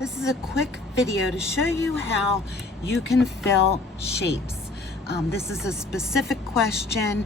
This is a quick video to show you how you can fill shapes. This is a specific question.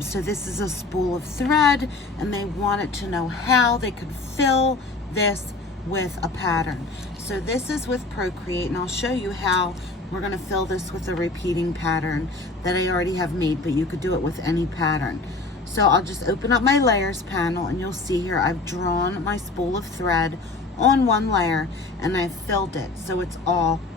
So this is a spool of thread and they wanted to know how they could fill this with a pattern. So this is with Procreate and I'll show you how we're gonna fill this with a repeating pattern that I already have made, but you could do it with any pattern. So I'll just open up my layers panel and you'll see here I've drawn my spool of thread on one layer and I've filled it so it's all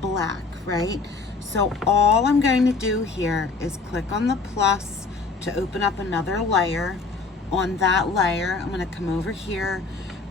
black, right? So all I'm going to do here is click on the plus to open up another layer. On that layer, I'm going to come over here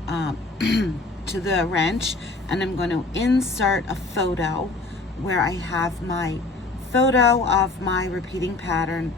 to the wrench and I'm going to insert a photo where I have my photo of my repeating pattern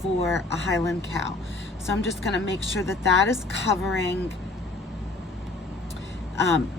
for a Highland cow. So I'm just going to make sure that that is covering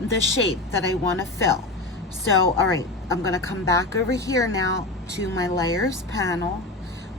the shape that I want to fill. So, all right, I'm going to come back over here now to my layers panel.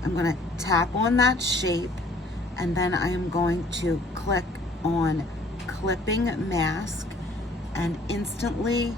I'm going to tap on that shape and then I am going to click on clipping mask and instantly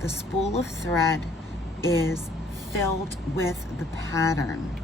the spool of thread is filled with the pattern.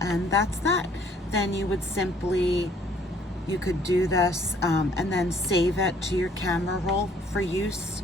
And that's that. Then you would simply, you could do this and then save it to your camera roll for use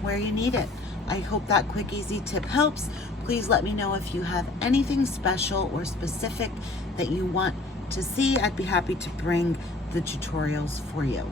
where you need it. I hope that quick, easy tip helps. Please let me know if you have anything special or specific that you want to see. I'd be happy to bring the tutorials for you.